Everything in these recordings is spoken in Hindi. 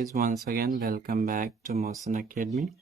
guys, once again welcome back to Mohsen Academy,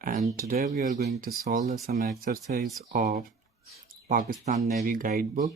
and today we are going to solve some exercise of Pakistan Navy guidebook।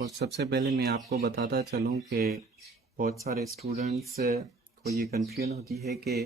और सबसे पहले मैं आपको बताता चलूं कि बहुत सारे स्टूडेंट्स को ये कन्फ्यूजन होती है कि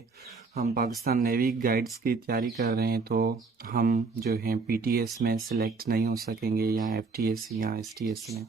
हम पाकिस्तान नेवी गाइड्स की तैयारी कर रहे हैं तो हम जो हैं पीटीएस में सिलेक्ट नहीं हो सकेंगे या एफटीएस या एसटीएस में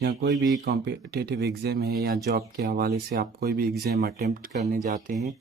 या कोई भी कॉम्पिटिटिव एग्ज़ाम है या जॉब के हवाले से आप कोई भी एग्ज़ाम अटेम्प्ट करने जाते हैं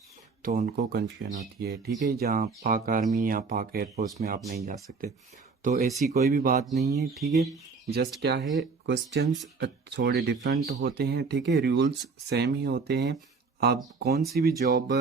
तो उनको कन्फ्यूजन होती है। ठीक है, जहाँ पाक आर्मी या पाक एयरफोर्स में आप नहीं जा सकते, तो ऐसी कोई भी बात नहीं है। ठीक है, जस्ट क्या है, क्वेश्चंस थोड़े डिफरेंट होते हैं। ठीक है, रूल्स सेम ही होते हैं। आप कौन सी भी जॉब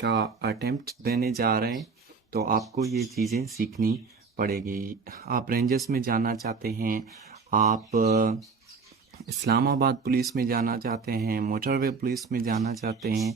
का अटेम्प्ट देने जा रहे हैं तो आपको ये चीज़ें सीखनी पड़ेगी। आप रेंजर्स में जाना चाहते हैं, आप इस्लामाबाद पुलिस में जाना चाहते हैं, मोटरवे पुलिस में जाना चाहते हैं,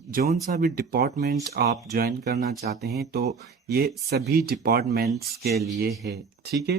जौन सा भी डिपार्टमेंट आप ज्वाइन करना चाहते हैं तो ये सभी डिपार्टमेंट्स के लिए है। ठीक है,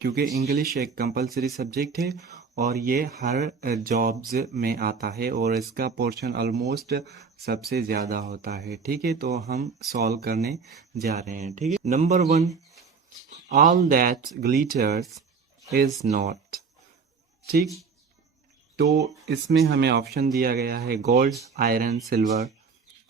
क्योंकि इंग्लिश एक कंपलसरी सब्जेक्ट है और ये हर जॉब्स में आता है और इसका पोर्शन ऑलमोस्ट सबसे ज़्यादा होता है। ठीक है, तो हम सॉल्व करने जा रहे हैं। ठीक है, number 1, all that glitters is not. ठीक, तो इसमें हमें ऑप्शन दिया गया है गोल्ड, आयरन, सिल्वर,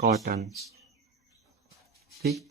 कॉटन। ठीक,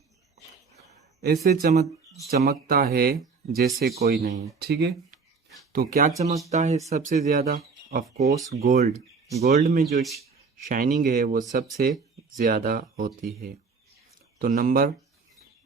ऐसे चमकता है जैसे कोई नहीं। ठीक है, तो क्या चमकता है सबसे ज़्यादा? Of course gold. गोल्ड में जो शाइनिंग है वो सबसे ज़्यादा होती है। तो नंबर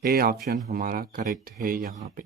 ए ऑप्शन हमारा करेक्ट है यहाँ पे।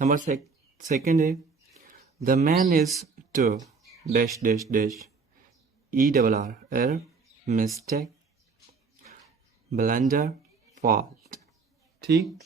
नंबर सेकंड है the man is to dash dash dash ERR error, mistake, blunder, fault. ठीक,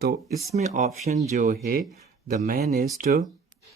तो इसमें ऑप्शन जो है the man is to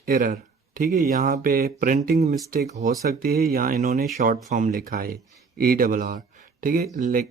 error. ठीक है, यहाँ पे प्रिंटिंग मिस्टेक हो सकती है या इन्होंने शॉर्ट फॉर्म लिखा है ERR। ठीक है,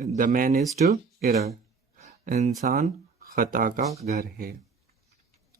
the man is to error, इंसान खता का घर है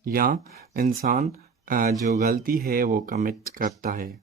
या इंसान जो गलती है वो कमिट करता है।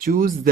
Choose the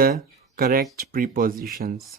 correct prepositions.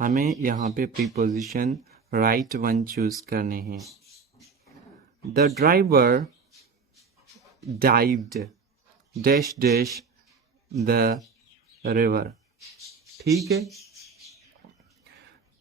हमें यहाँ पे प्रीपोजिशन राइट वन चूज करने हैं। The driver dived dash dash the river. ठीक है,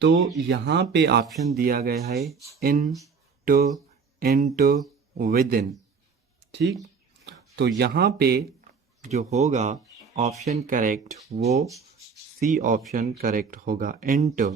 तो यहाँ पे ऑप्शन दिया गया है इन टू विद इन। ठीक, तो यहाँ पे जो होगा ऑप्शन करेक्ट वो सी ऑप्शन करेक्ट होगा, इनटू।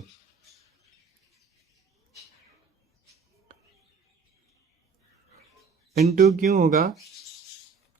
इनटू क्यों होगा?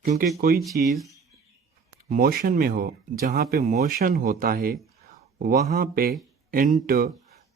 क्योंकि कोई चीज़ मोशन में हो, जहाँ पे मोशन होता है वहाँ पे इनटू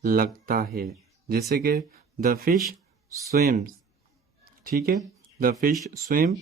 लगता है। जैसे कि द फिश स्विम्स। ठीक है, the fish swim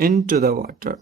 into the water.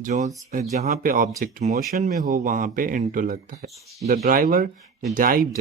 जो जहाँ पे ऑब्जेक्ट मोशन में हो वहाँ पे इनटू लगता है। The driver dived.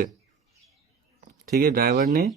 ठीक है, ड्राइवर ने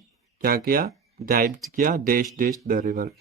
क्या किया? डाइव्ड किया dash dash the river,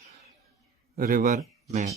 river में।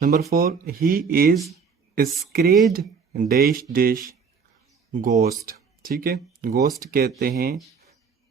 Number 4, he is scared dash dash ghost. ठीक है, गोस्ट कहते हैं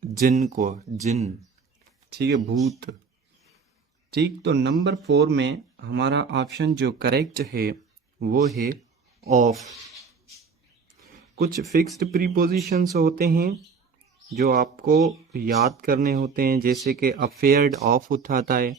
जिन को, जिन। ठीक है, भूत। ठीक, तो नंबर 4 में हमारा ऑप्शन जो करेक्ट है वो है ऑफ। कुछ फिक्स्ड प्रीपोजिशंस होते हैं जो आपको याद करने होते हैं, जैसे कि अफेयर्ड ऑफ उठाता है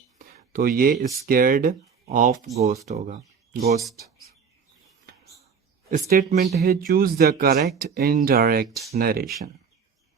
तो ये स्केर्ड ऑफ गोस्ट होगा, गोस्ट। स्टेटमेंट है choose the correct indirect narration.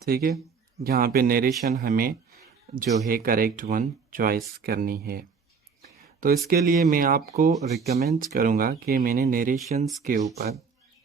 ठीक है, यहाँ पे नरेशन हमें जो है करेक्ट वन चॉइस करनी है। तो इसके लिए मैं आपको रिकमेंड करूँगा कि मैंने नरेशंस के ऊपर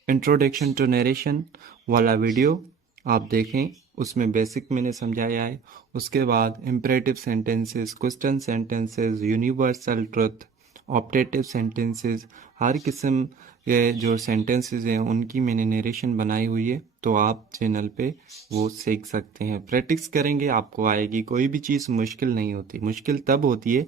इंट्रोडक्शन टू नरेशन वाला वीडियो आप देखें, उसमें बेसिक मैंने समझाया है। उसके बाद imperative sentences, question sentences, universal truth, optative sentences, हर किस्म के जो सेंटेंसेस हैं उनकी मैंने नरेशन बनाई हुई है, तो आप चैनल पे वो सीख सकते हैं। प्रैक्टिस करेंगे आपको आएगी। कोई भी चीज़ मुश्किल नहीं होती, मुश्किल तब होती है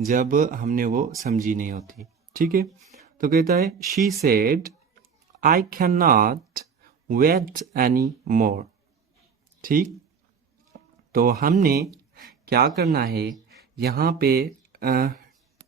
जब हमने वो समझी नहीं होती। ठीक है, तो कहता है she said I can not wait any more. ठीक, तो हमने क्या करना है, यहाँ पे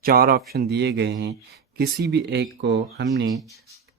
4 ऑप्शन दिए गए हैं, किसी भी एक को हमने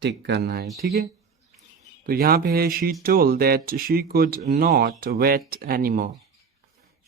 टिक करना है। ठीक है, तो यहाँ पे है she told that she could not wait any more.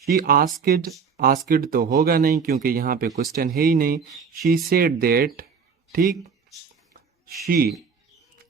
She asked, asked तो होगा नहीं क्योंकि यहाँ पे क्वेश्चन है ही नहीं। शी सेड दैट, ठीक, she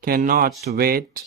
can not wait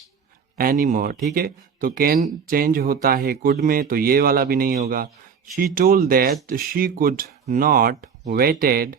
any more. ठीक है, तो कैन चेंज होता है कुड में, तो ये वाला भी नहीं होगा। She told that she could not waited,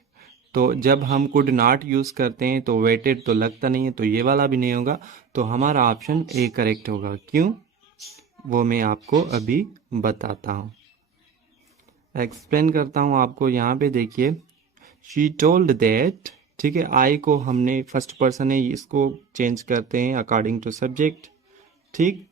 तो जब हम कुड नॉट यूज करते हैं तो वेटेड तो लगता नहीं है, तो ये वाला भी नहीं होगा। तो हमारा ऑप्शन ए करेक्ट होगा। क्यों, वो मैं आपको अभी बताता हूँ, एक्सप्लेन करता हूँ आपको। यहाँ पे देखिए शी टोल्ड दैट, ठीक है, आई को हमने फर्स्ट पर्सन है, इसको चेंज करते हैं अकॉर्डिंग टू सब्जेक्ट। ठीक,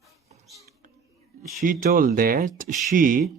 शी टोल्ड दैट शी,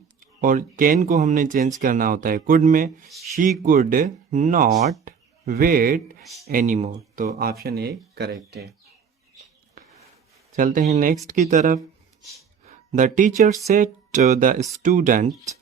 और कैन को हमने चेंज करना होता है कुड में, she could not wait any more. तो ऑप्शन ए करेक्ट है। चलते हैं नेक्स्ट की तरफ। The teacher said to the student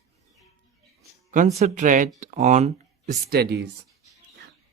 concentrate on studies.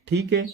ठीक है,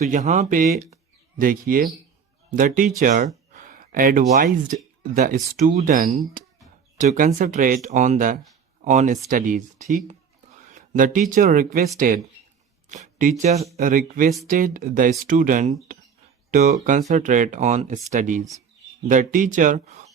तो यहाँ पे देखिए the teacher advised the student to concentrate on studies। ठीक, the teacher requested the student to concentrate on studies। the teacher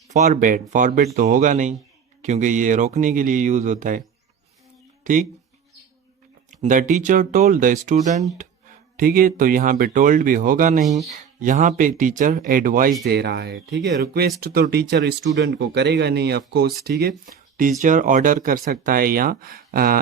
forbade तो होगा नहीं क्योंकि ये रोकने के लिए यूज होता है। ठीक, the teacher told the student, ठीक है, तो यहाँ पे टोल्ड भी होगा नहीं, यहाँ पे टीचर एडवाइस दे रहा है। ठीक है, रिक्वेस्ट तो टीचर स्टूडेंट को करेगा नहीं ऑफ कोर्स। ठीक है, टीचर ऑर्डर कर सकता है या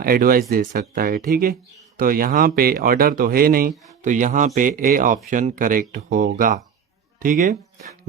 एडवाइस दे सकता है। ठीक है, तो यहाँ पे ऑर्डर तो है नहीं, तो यहाँ पे ए ऑप्शन करेक्ट होगा। ठीक है,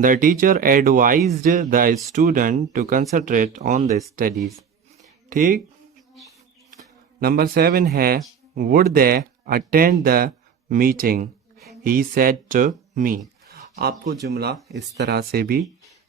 the teacher advised the student to concentrate on the studies. ठीक, नंबर 7 है would they attend the meeting, he said to me. आपको जुमला इस तरह से भी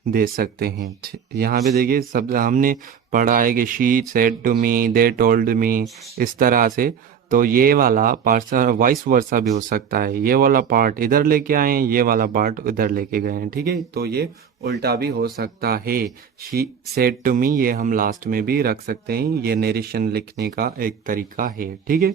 दे सकते हैं। यहाँ पे देखिए सब हमने पढ़ा है कि she said to me, they told me, इस तरह से। तो ये वाला पार्ट वाइस वर्सा भी हो सकता है, ये वाला पार्ट इधर लेके आए हैं, ये वाला पार्ट उधर लेके गए हैं। ठीक है, तो ये उल्टा भी हो सकता है। शी सेड टू मी ये हम लास्ट में भी रख सकते हैं, ये नरेशन लिखने का एक तरीका है। ठीक है,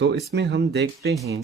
तो इसमें हम देखते हैं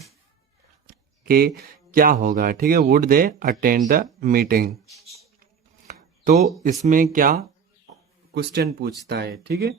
कि क्या होगा। ठीक है, would they attend the meeting, तो इसमें क्या क्वेश्चन पूछता है। ठीक है,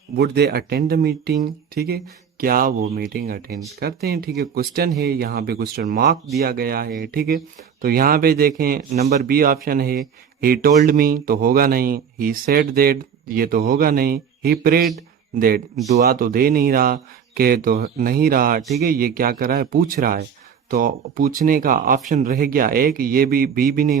would they attend the meeting, ठीक है, क्या वो मीटिंग अटेंड करते हैं। ठीक है, क्वेश्चन है, यहाँ पे क्वेश्चन मार्क दिया गया है। ठीक है, तो यहाँ पे देखें नंबर बी ऑप्शन है, ही टोल्ड मी तो होगा नहीं, ही सेड दैट ये तो होगा नहीं, ही प्रेड दैट दुआ तो दे नहीं रहा, के तो नहीं रहा। ठीक है, ये क्या कर रहा है, पूछ रहा है, तो पूछने का ऑप्शन रह गया एक, ये भी बी भी नहीं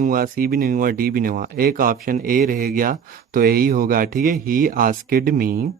हुआ, सी भी नहीं हुआ, डी भी नहीं हुआ, एक ऑप्शन ए रह गया, तो यही होगा। ठीक है, ही आस्क्ड मी,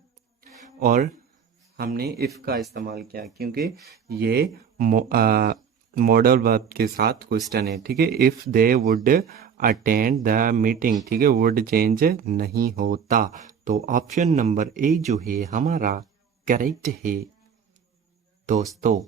और हमने इफ का इस्तेमाल किया क्योंकि ये मॉडल वर्ब के साथ क्वेश्चन है। ठीक है, if they would attend the meeting, ठीक है, वुड चेंज नहीं होता, तो ऑप्शन नंबर ए जो है हमारा करेक्ट है दोस्तों।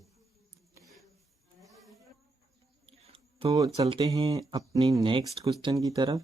तो चलते हैं अपनी नेक्स्ट क्वेश्चन की तरफ।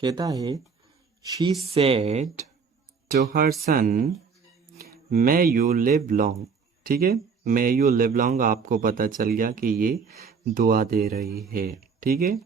कहता है she said to her son may you live long. ठीक है, मे यू लिव लॉन्ग आपको पता चल गया कि ये दुआ दे रही है। ठीक है,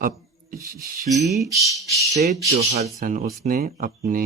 अब शी सेड टू हर सन, उसने अपने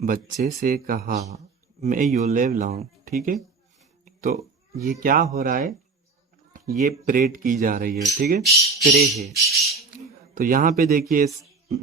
बच्चे से कहा मे यू लिव लॉन्ग। ठीक है, तो ये क्या हो रहा है, ये प्रेड की जा रही है। ठीक है, प्रे है, तो यहाँ पे देखिए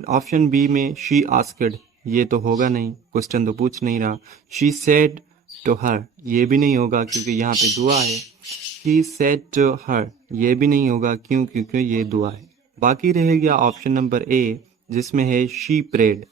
ऑप्शन बी में शी आस्क्ड, ये तो होगा नहीं, क्वेश्चन तो पूछ नहीं रहा। शी सेड टू हर, ये भी नहीं होगा क्योंकि यहाँ पे दुआ है। शी सेड टू हर, ये भी नहीं होगा, क्यों, क्योंकि ये दुआ है। बाकी रह गया ऑप्शन नंबर ए जिसमें है she prayed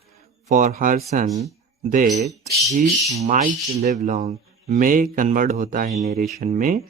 for her son that he might live long. में कन्वर्ट होता है नरेशन में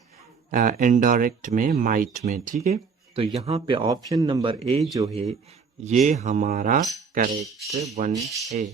इनडायरेक्ट में माइट में, ठीक है। तो यहाँ पे ऑप्शन नंबर ए जो है ये हमारा करेक्ट वन है,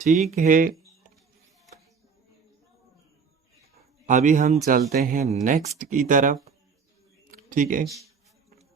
ठीक है। अभी हम चलते हैं नेक्स्ट की तरफ, ठीक है।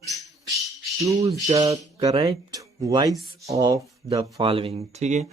Choose the correct voice of the following, ठीक है।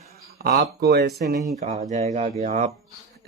आपको ऐसे नहीं कहा जाएगा कि आप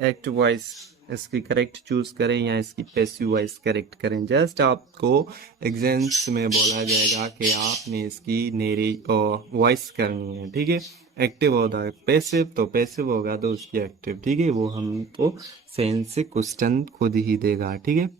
एक्टिव वॉइस इसकी करेक्ट चूज करें या इसकी पैसिव वॉइस करेक्ट करें। जस्ट आपको एग्जाम्स में बोला जाएगा कि आपने इसकी नेरी वॉइस करनी है, ठीक है। एक्टिव होता है पैसिव, तो पैसिव होगा तो उसकी एक्टिव, ठीक है। वो हमको सेंस से क्वेश्चन खुद ही देगा, ठीक है।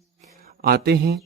आते हैं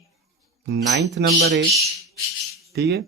9th नंबर है, ठीक है।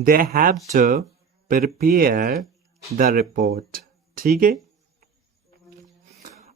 They have to prepare the report, ठीक है।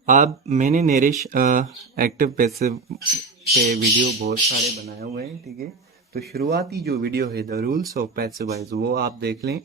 अब मैंने नरेश एक्टिव पैसिव पे वीडियो बहुत सारे बनाए हुए हैं, ठीक है। तो शुरुआती जो वीडियो है the rules of passive voice वो आप देख लें,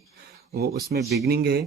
वो उसमें बिगनिंग है,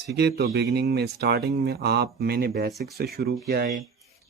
ठीक है। तो बिगनिंग में स्टार्टिंग में मैंने बेसिक से शुरू किया है,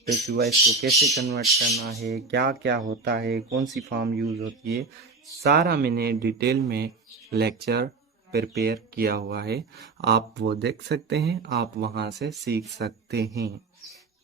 पैसिव वॉइस को कैसे कन्वर्ट करना है, क्या क्या होता है, कौन सी फॉर्म यूज होती है, सारा मैंने डिटेल में लेक्चर प्रिपेयर किया हुआ है। आप वो देख सकते हैं, आप वहाँ से सीख सकते हैं।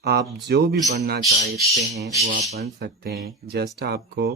आप जो भी बनना चाहते हैं वो आप बन सकते हैं। जस्ट आपको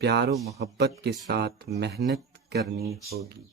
प्यार और मोहब्बत के साथ मेहनत करनी होगी,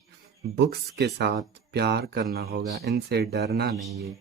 बुक्स के साथ प्यार करना होगा, इनसे डरना नहीं है,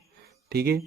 ठीक है।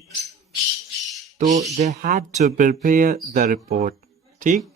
तो they had to prepare the report, ठीक।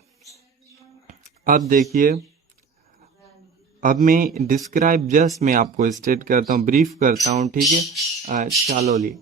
अब देखिए, अब मैं डिस्क्राइब जस्ट मैं आपको स्टेट करता हूँ, ब्रीफ करता हूँ, ठीक है। शालोली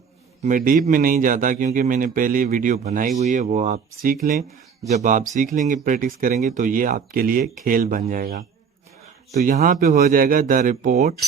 मैं डीप में नहीं जाता क्योंकि मैंने पहले वीडियो बनाई हुई है, वो आप सीख लें। जब आप सीख लेंगे, प्रैक्टिस करेंगे तो ये आपके लिए खेल बन जाएगा। तो यहाँ पे हो जाएगा द रिपोर्ट।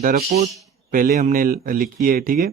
द रिपोर्ट पहले हमने लिखी है, ठीक है।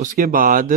उसके बाद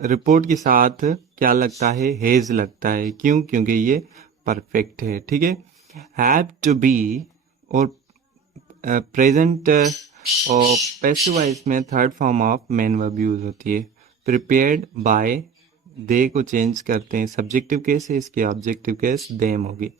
रिपोर्ट के साथ क्या लगता है, हेज लगता है। क्यों? क्योंकि ये परफेक्ट है, ठीक है। हैव टू बी और प्रेजेंट और पैसिव वॉइस में third form of main verb use होती है। प्रिपेयर्ड बाय, दे को चेंज करते हैं, सब्जेक्टिव केस है, इसकी ऑब्जेक्टिव केस देम होगी।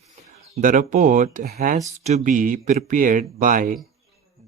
The report has to be prepared by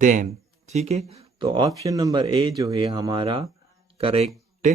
them, ठीक है। तो ऑप्शन नंबर ए जो है हमारा करेक्ट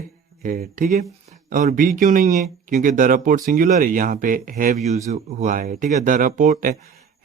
है, ठीक है। और बी क्यों नहीं है? क्योंकि द रिपोर्ट सिंगुलर है, यहाँ पे हैव यूज हुआ है, ठीक है। The report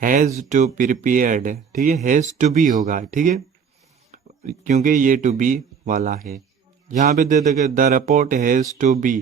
has to prepared, ठीक है, हैज टू बी होगा, ठीक है, क्योंकि ये टू बी वाला है। यहाँ पे दे देगा the report has to be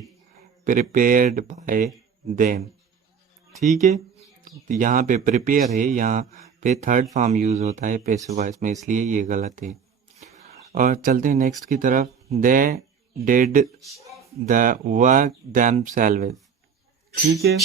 prepared by them, ठीक है। तो यहाँ पे प्रिपेयर है, यहाँ पे थर्ड फॉर्म यूज होता है पैसिव वॉइस में, इसलिए ये गलत है। और चलते हैं नेक्स्ट की तरफ। They did the work themselves, ठीक है।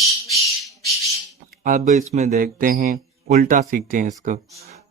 अब इसमें देखते हैं, उल्टा सीखते हैं इसको।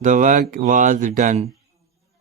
द वर्क वाज डन,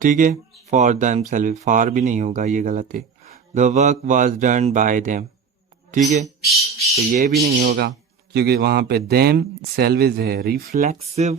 ठीक है, फॉर देमसेल्व्स, फॉर भी नहीं होगा, ये गलत है। The work was done by them, ठीक है। तो ये भी नहीं होगा क्योंकि वहां पे देम सेल्वेज है, रिफ्लेक्सिव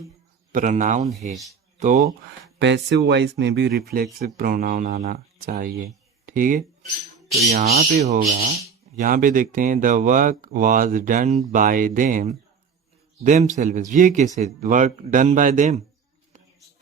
प्रोनाउन है। तो पैसिव वॉइस में भी रिफ्लेक्सिव प्रोनाउन आना चाहिए, ठीक है। तो यहाँ पे होगा, यहाँ पे देखते हैं the work was done by them salvage. ये कैसे? वर्क डन बाय देम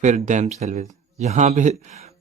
फिर देम सेल्वेज, यहाँ पे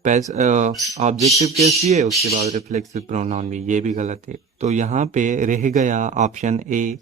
ऑब्जेक्टिव केस भी है, उसके बाद रिफ्लेक्सिव प्रोनाउन भी, ये भी गलत है। तो यहाँ पे रह गया ऑप्शन ए,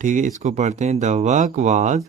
ठीक है। इसको पढ़ते हैं द वर्क वाज,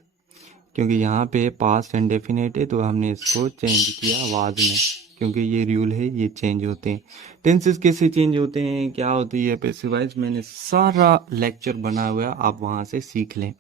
क्योंकि यहाँ पे पास्ट इंडेफिनिट है तो हमने इसको चेंज किया वाज में, क्योंकि ये रूल है, ये चेंज होते हैं। टेंसेस कैसे चेंज होते हैं, क्या होती है पैसिव वॉइस, मैंने सारा लेक्चर बना हुआ है, आप वहाँ से सीख लें।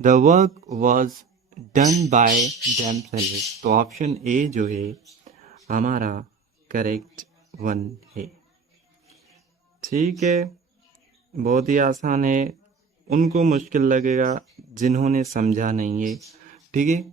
The work was done by themselves, तो ऑप्शन ए जो है हमारा करेक्ट वन है, ठीक है। बहुत ही आसान है, उनको मुश्किल लगेगा जिन्होंने समझा नहीं है, ठीक है।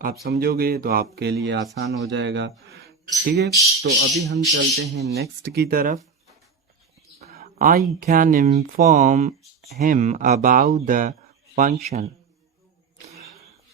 आप समझोगे तो आपके लिए आसान हो जाएगा, ठीक है। तो अभी हम चलते हैं नेक्स्ट की तरफ। I can inform him about the function,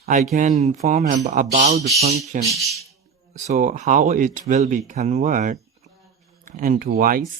I can inform him about the function, so how it will be converted into voice.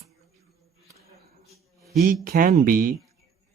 He can be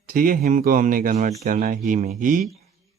ठीक है, हिम को हमने कन्वर्ट करना है ही में। ही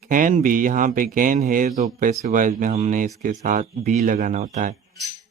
कैन बी, यहाँ पे कैन है तो पैसिव वॉइस में हमने इसके साथ बी लगाना होता है।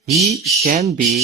ही कैन बी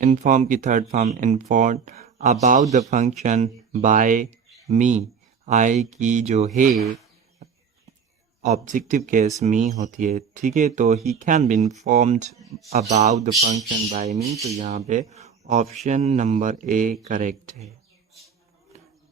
इन्फॉर्म की third form inform about the function by me. I की जो है ऑब्जेक्टिव केस मी होती है, ठीक है। तो he can be informed about the function by me, तो यहाँ पे ऑप्शन नंबर ए करेक्ट है,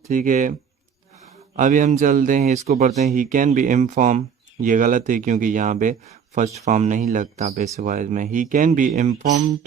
ठीक है। अभी हम चलते हैं, इसको पढ़ते हैं। ही कैन बी इन्फॉर्म, ये गलत है क्योंकि यहाँ पे फर्स्ट फॉर्म नहीं लगता पैसिव वॉइस में। ही कैन बी इन्फॉर्म्ड,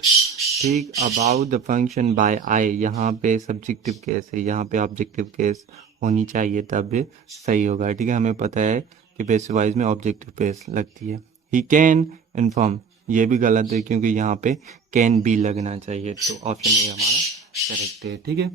ठीक, अबाउट द फंक्शन बाय आई, यहाँ पे सब्जेक्टिव केस है, यहाँ पे ऑब्जेक्टिव केस होनी चाहिए तब सही होगा, ठीक है। हमें पता है कि पैसिव वॉइस में ऑब्जेक्टिव केस लगती है। ही कैन इन्फॉर्म, ये भी गलत है क्योंकि यहाँ पे कैन बी लगना चाहिए, तो ऑप्शन ए हमारा करेक्ट है, ठीक है।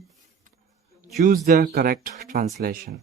Choose the correct translation.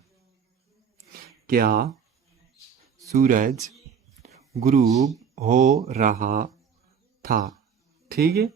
क्या सूरज गुरूब हो रहा था, ठीक है।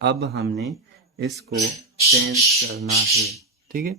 अब हमने इसको चेंज करना है, ठीक है।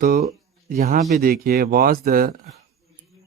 तो यहाँ पे देखिए, was the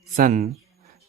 son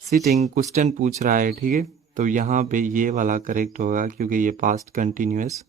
sitting, question पूछ रहा है, ठीक है। तो यहाँ पे ये वाला करेक्ट होगा क्योंकि ये पास्ट कंटिन्यूअस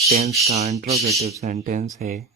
टेंस का इंट्रोगेटिव सेंटेंस है।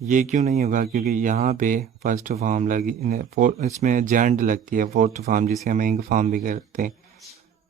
ये क्यों नहीं होगा, क्योंकि यहाँ पे फर्स्ट फॉर्म लगी, इसमें जेंड लगती है फोर्थ फॉर्म, जिसे हम इंग फॉर्म भी करते हैं।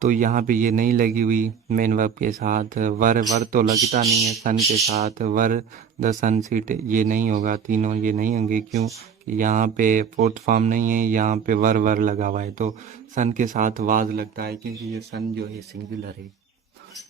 तो यहाँ पे ये नहीं लगी हुई मेन वर्ब के साथ। वर तो लगता नहीं है सन के साथ, वर द सन सीट, ये नहीं होगा, तीनों ये नहीं होंगे। क्यों कि यहाँ पे फोर्थ फॉर्म नहीं है, यहाँ पे वर लगा हुआ है, तो सन के साथ वाज लगता है क्योंकि ये सन जो है सिंगुलर है।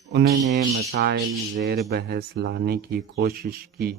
उन्होंने मसाइल ज़ेर बहस लाने की कोशिश की,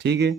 ठीक है।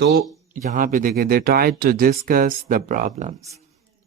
तो यहाँ पे देखें, they try to discuss the problems,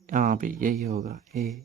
यहाँ पे यही होगा ए,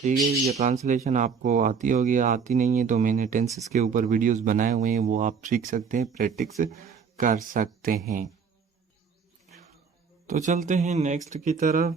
ठीक है। ये ट्रांसलेशन आपको आती होगी, आती नहीं है तो मैंने टेंसेस के ऊपर वीडियोस बनाए हुए हैं, वो आप सीख सकते हैं, प्रैक्टिस कर सकते हैं। तो चलते हैं नेक्स्ट की तरफ।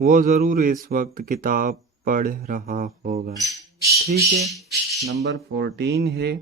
वो ज़रूर इस वक्त किताब पढ़ रहा होगा, ठीक है। नंबर 14 है,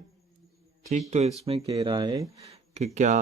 ठीक। तो इसमें कह रहा है कि क्या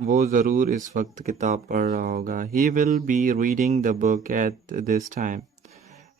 वो ज़रूर इस वक्त किताब पढ़ रहा होगा। He will be reading the book at this time.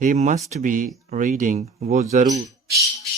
He must be reading, वो ज़रूर,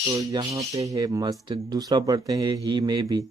तो यहाँ पे है मस्ट। दूसरा पढ़ते हैं, he may be,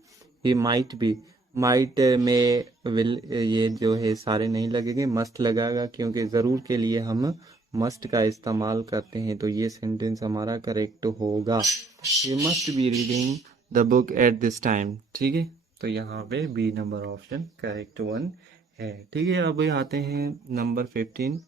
he might be, might may will, ये जो है सारे नहीं लगेंगे, मस्ट लगाएगा क्योंकि ज़रूर के लिए हम मस्ट का इस्तेमाल करते हैं। तो ये सेंटेंस हमारा करेक्ट होगा, he must be reading the book at this time, ठीक है। तो यहाँ पे B number option correct one है, ठीक है। अब आते हैं नंबर 15।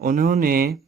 उन्होंने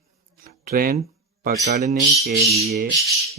ट्रेन पकड़ने के लिए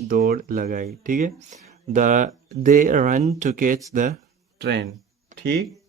दौड़ लगाई, ठीक है। They run to catch the train, ठीक।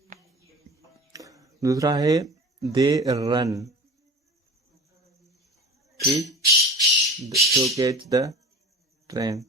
दूसरा है दे रन, ठीक, to catch the train.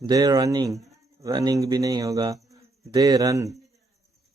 They running, running भी नहीं होगा, they run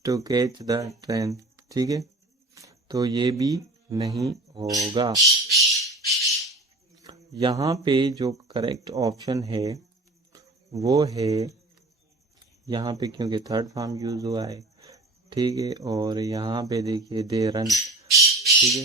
to catch the train, ठीक है। तो ये भी नहीं होगा। यहाँ पे जो करेक्ट ऑप्शन है वो है यहाँ पे, क्योंकि थर्ड फॉर्म यूज हुआ है, ठीक है। और यहाँ पे देखिए दे रन, ठीक है।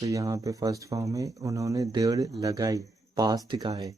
तो यहाँ पे फर्स्ट फॉर्म है, उन्होंने दौड़ लगाई, पास्ट का है,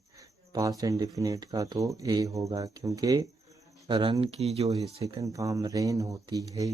पास्ट इंडेफिनिट का, तो ए होगा क्योंकि रन की जो है सेकंड फॉर्म रेन होती है।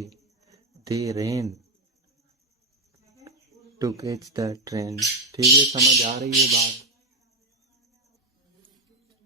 They ran to catch the train, ठीक है। समझ आ रही है बात।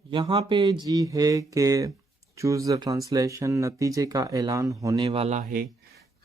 यहाँ पे जी है कि चूज द ट्रांसलेशन, नतीजे का ऐलान होने वाला है,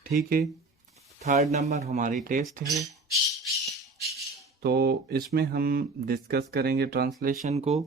ठीक है। थर्ड नंबर हमारी टेस्ट है, तो इसमें हम डिस्कस करेंगे ट्रांसलेशन को।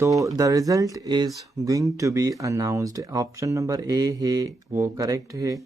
तो the result is going to be announced, option number A है वो करेक्ट है।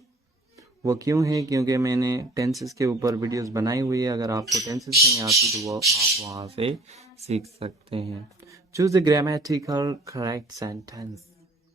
वो क्यों है, क्योंकि मैंने टेंसेस के ऊपर वीडियोस बनाई हुई है, अगर आपको टेंसेस नहीं आती तो वो आप वहाँ से सीख सकते हैं। Choose the grammatical correct sentence,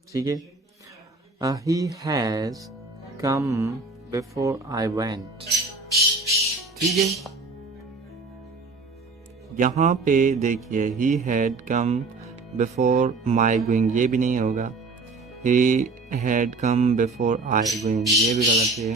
ठीक है। He has come before I went, ठीक है। यहाँ पे देखिए, he had come before my going, ये भी नहीं होगा। he had come before I going, ये भी गलत है।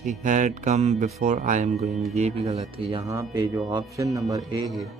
he had come before I am going, ये भी गलत है। यहाँ पे जो ऑप्शन नंबर ए है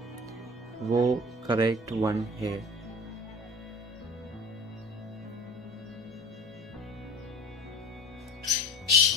वो करेक्ट वन है।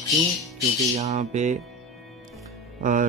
क्यों? क्योंकि यहाँ पे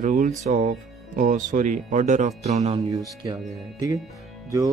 rules of order of pronoun use किया गया है। ठीक है, जो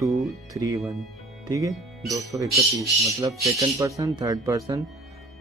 2 3 1, ठीक है, 231 मतलब सेकंड पर्सन, थर्ड पर्सन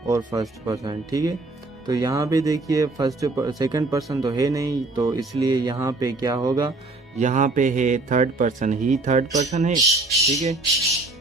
और फर्स्ट पर्सन। ठीक है, तो यहाँ पे देखिए सेकंड पर्सन तो है नहीं, तो इसलिए यहाँ पे क्या होगा, यहाँ पे है थर्ड पर्सन, ही थर्ड पर्सन है। ठीक है,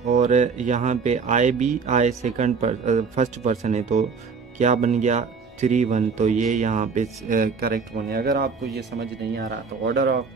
और यहाँ पे आई फर्स्ट पर्सन है, तो क्या बन गया 3 1, तो ये यहाँ पे करेक्ट वन है। अगर आपको ये समझ नहीं आ रहा तो ऑर्डर ऑफ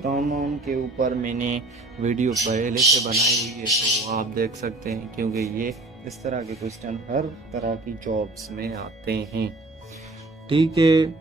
प्रोनाउन के ऊपर मैंने वीडियो पहले से बनाई हुई है, तो वो आप देख सकते हैं, क्योंकि ये इस तरह के क्वेश्चन हर तरह की जॉब्स में आते हैं। ठीक है,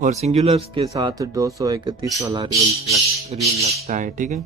और सिंगुलर्स के साथ 231 वाला रूल लगता है। ठीक है,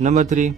number 3,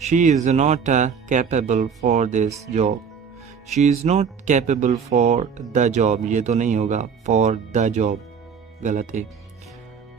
she is not capable for this job. She is not capable for the job, ये तो नहीं होगा, फॉर द जॉब गलत है।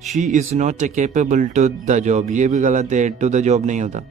She is not capable to the job, ये भी गलत है, टू द जॉब नहीं होता।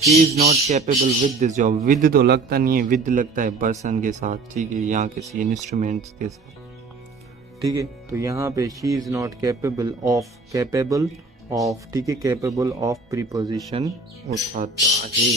She is not capable with this job, with तो लगता नहीं है, विद लगता है पर्सन के साथ। ठीक है, यहाँ किसी इंस्ट्रूमेंट्स के साथ। ठीक है, तो यहाँ पे she is not capable of, ठीक है, कैपेबल ऑफ प्रीपोजिशन उठाता है।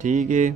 ठीक है,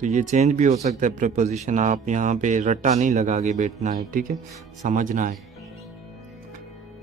तो ये चेंज भी हो सकता है प्रीपोजिशन, आप यहाँ पे रट्टा नहीं लगा के बैठना है। ठीक है, समझना है।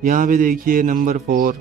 यहाँ पे देखिए number 4,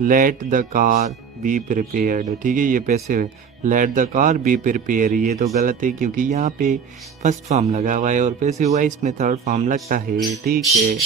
late the car be prepared. ठीक है, ये पैसिव है, let the car be prepare, ये तो गलत है, क्योंकि यहाँ पे फर्स्ट फॉर्म लगा हुआ है और पैसिव वॉइस में थर्ड फॉर्म लगता है। ठीक है,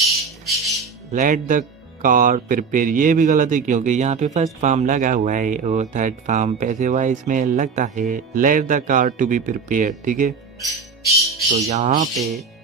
लेट द कार प्रिपेयर, ये भी गलत है, क्योंकि यहाँ पे फर्स्ट फॉर्म लगा हुआ है और थर्ड फॉर्म पैसिव वॉइस में लगता है। Let the car to be prepare. ठीक है, तो यहाँ पे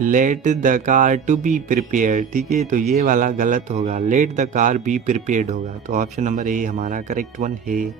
let the car to be prepare, ठीक है, तो ये वाला गलत होगा, let the car be prepared होगा। तो ऑप्शन नंबर ए हमारा करेक्ट वन है।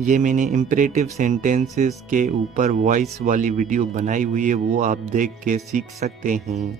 ये मैंने इम्परेटिव सेंटेंसेस के ऊपर वॉइस वाली वीडियो बनाई हुई है, वो आप देख के सीख सकते हैं।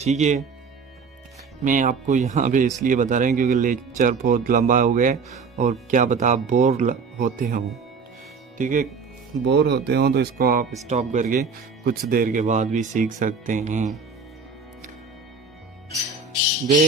ठीक है, मैं आपको यहाँ पे इसलिए बता रहा हूँ क्योंकि लेक्चर बहुत लंबा हो गया और क्या बता आप बोर होते हो। ठीक है, बोर होते हो तो इसको आप स्टॉप करके कुछ देर के बाद भी सीख सकते हैं। They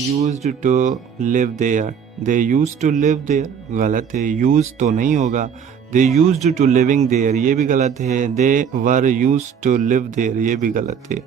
used to live there, they used to live there गलत है, यूज तो नहीं होगा। They used to living there, ये भी गलत है। They were used to live there, ये भी गलत है।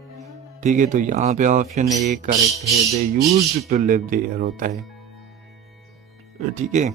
ठीक है, तो यहाँ पे ऑप्शन ए करेक्ट है, they used to live there होता है। ठीक है,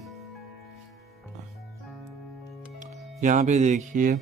यहाँ पे देखिए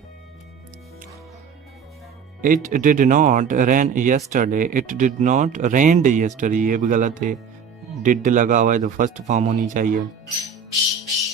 it did not rain yesterday, it did not rained yesterday, ये भी गलत है, डिड लगा हुआ है तो फर्स्ट फॉर्म होनी चाहिए,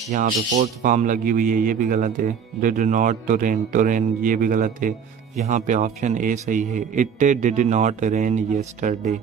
यहाँ पे फोर्थ फॉर्म लगी हुई है, ये भी गलत है। डिड नॉट टू रेन, ये भी गलत है। यहाँ पे ऑप्शन ए सही है, it did not rain yesterday.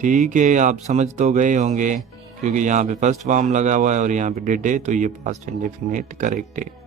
ठीक है, आप समझ तो गए होंगे, क्योंकि यहाँ पे फर्स्ट फॉर्म लगा हुआ है और यहाँ पे डिड है, तो ये पास्ट इंडेफिनिट करेक्ट है।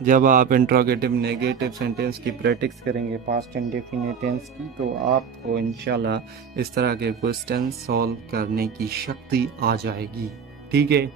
जब आप इंट्रोगेटिव नेगेटिव सेंटेंस की प्रैक्टिस करेंगे पास्ट इंडेफिनिट टेंस की, तो आपको इंशाल्लाह इस तरह के क्वेश्चन सॉल्व करने की शक्ति आ जाएगी। ठीक है,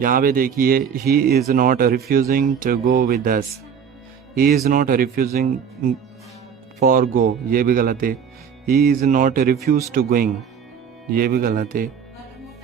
यहाँ पे देखिए he is not refusing to go with us, he is not refusing for go, ये भी गलत है। He is not refuse to going, ये भी गलत है।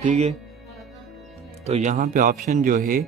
ठीक है, तो यहाँ पे ऑप्शन जो है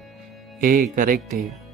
ए करेक्ट है,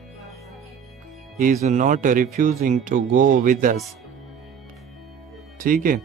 he is not refusing to go with us। ठीक है,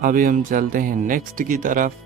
अभी हम चलते हैं नेक्स्ट की तरफ।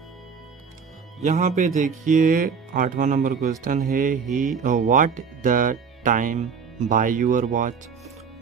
यहाँ पे देखिए 8वां नंबर क्वेश्चन है, he what the time by your watch,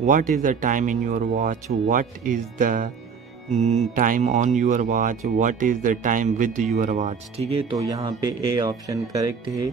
what is the time in your watch, what is the time on your watch, what is the time with your watch. ठीक है, तो यहाँ पे ए ऑप्शन करेक्ट है।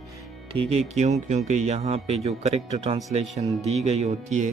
ठीक है, क्यों? क्योंकि यहाँ पे जो करेक्ट ट्रांसलेशन दी गई होती है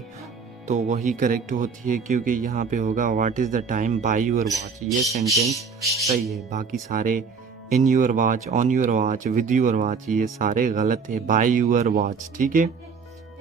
तो वही करेक्ट होती है, क्योंकि यहाँ पे होगा what is the time by your watch, ये सेंटेंस सही है। बाकी सारे इन your watch, on your watch, with your watch, ये सारे गलत है। बाय योर वॉच, ठीक है,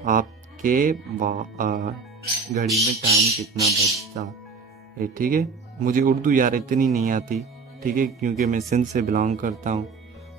आपके घड़ी में टाइम कितना बजता है, ठीक है। मुझे उर्दू यार इतनी नहीं आती, ठीक है, क्योंकि मैं सिंध से बिलोंग करता हूँ।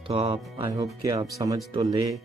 तो आप, आई होप कि आप समझ तो ले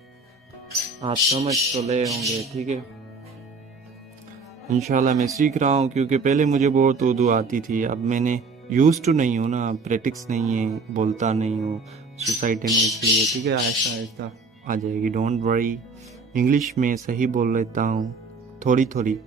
होंगे, ठीक है। इंशाल्लाह मैं सीख रहा हूँ, क्योंकि पहले मुझे बहुत उर्दू आती थी, अब मैंने यूज टू नहीं हूँ ना, प्रैक्टिस नहीं है, बोलता नहीं हूँ सोसाइटी में, इसलिए, ठीक है, आहिस्ता आहिस्ता आ जाएगी, डोंट वरी। इंग्लिश में सही बोल लेता हूँ थोड़ी थोड़ी।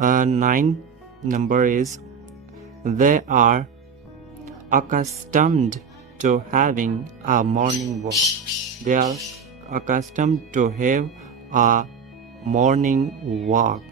9 number is they are accustomed to having a morning walk. They are accustomed to have a morning walk.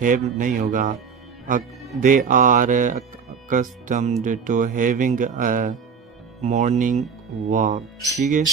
Have नहीं होगा, they are accustomed to having a morning walk, ठीक है।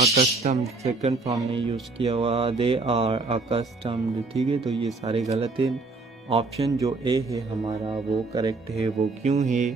accustomed सेकंड फॉर्म में यूज किया हुआ, they are accustomed, ठीक है। तो ये सारे गलत हैं। ऑप्शन जो ए है हमारा वो करेक्ट है। वो क्यों है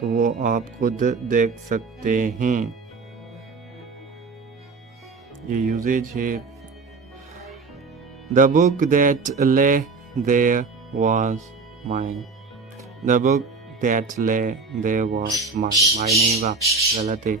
तो वो आप खुद देख सकते हैं। ये यूजेज है। The book that lay there was mine. The book that lay there was mine. mine नहीं बा, गलत है,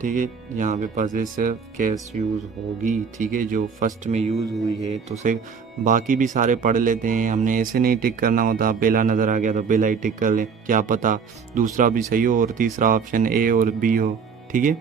ठीक है। यहाँ पे पॉजेसिव केस यूज होगी, ठीक है, जो फर्स्ट में यूज हुई है। तो से बाकी भी सारे पढ़ लेते हैं, हमने ऐसे नहीं टिक करना होता। पहला नज़र आ गया तो पहला ही टिक कर लें, क्या पता दूसरा भी सही हो और तीसरा ऑप्शन ए और बी हो, ठीक है।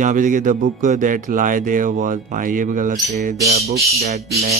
यहाँ पे देखिए the book that lie there was mine, ये भी गलत है। The book that lay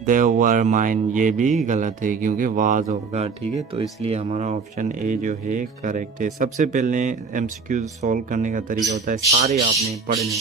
there were mine, ये भी गलत है, क्योंकि वाज होगा, ठीक है। तो इसलिए हमारा ऑप्शन ए जो है करेक्ट है। सबसे पहले एमसीक्यू सॉल्व करने का तरीका होता है, सारे आपने पढ़ लें,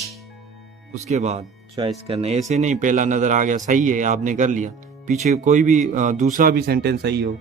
उसके बाद चॉइस करना। ऐसे नहीं पहला नज़र आ गया सही है आपने कर लिया, पीछे कोई भी दूसरा भी सेंटेंस सही हो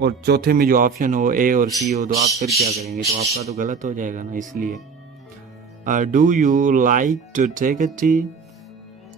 और चौथे में जो ऑप्शन हो ए और सी हो, तो आप फिर क्या करेंगे, तो आपका तो गलत हो जाएगा ना। इसलिए do you like to take a tea,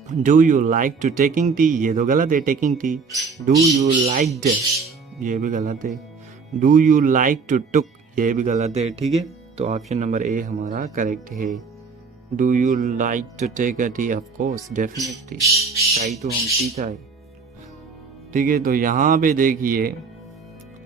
do you like to taking tea, ये तो गलत है, taking tea. Do you like ड, ये भी गलत है। Do you like to took, ये भी गलत है, ठीक है। तो ऑप्शन नंबर ए हमारा करेक्ट है। Do you like to take a tea, of course, definitely, चाय तो हम पीता है, ठीक है। तो यहाँ पे देखिए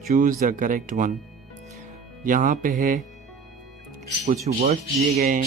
चूज द करेक्ट वन, यहाँ पे है कुछ वर्ड्स दिए गए हैं,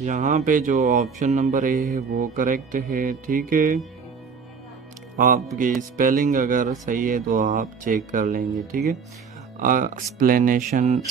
यहाँ पे जो ऑप्शन नंबर ए है वो करेक्ट है, ठीक है। आपकी स्पेलिंग अगर सही है तो आप चेक कर लेंगे, ठीक है। एक्सप्लेनेशन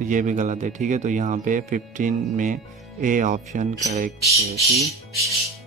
ये भी गलत है, ठीक है। तो यहाँ पे 15 में ए ऑप्शन करेक्ट है, ठीक है।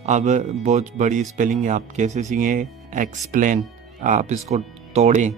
अब बहुत बड़ी स्पेलिंग है, आप कैसे सीखेंगे, एक्सप्लेन, आप इसको तोड़ें।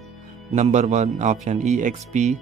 नंबर 1 ऑप्शन EXPLAN,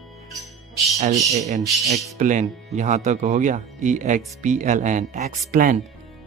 एक्सप्लेन, यहाँ तक हो गया। EXPLN, explain.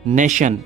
नेशन,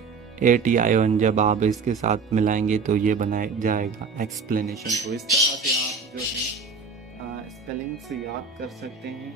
ATION, जब आप इसके साथ मिलाएंगे तो ये बनाया जाएगा एक्सप्लेनेशन। तो इस तरह से आप जो है स्पेलिंग से याद कर सकते हैं,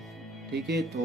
ठीक है। तो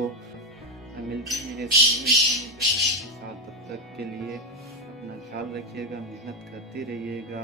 मिलते हैं साथ, तब तक के लिए अपना ख्याल रखिएगा, मेहनत करते रहिएगा।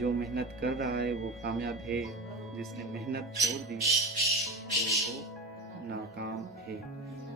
जो मेहनत कर रहा है वो कामयाब है, जिसने मेहनत छोड़ दी तो वो नाकाम है,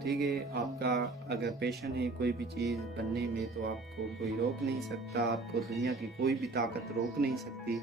ठीक है। आपका अगर पैशन है कोई भी चीज़ बनने में तो आपको कोई रोक नहीं सकता, आपको दुनिया की कोई भी ताकत रोक नहीं सकती,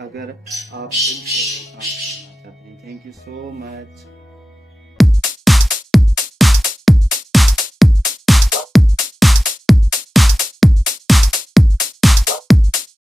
अगर आप दिल से काम करना चाहते हैं। Thank you so much.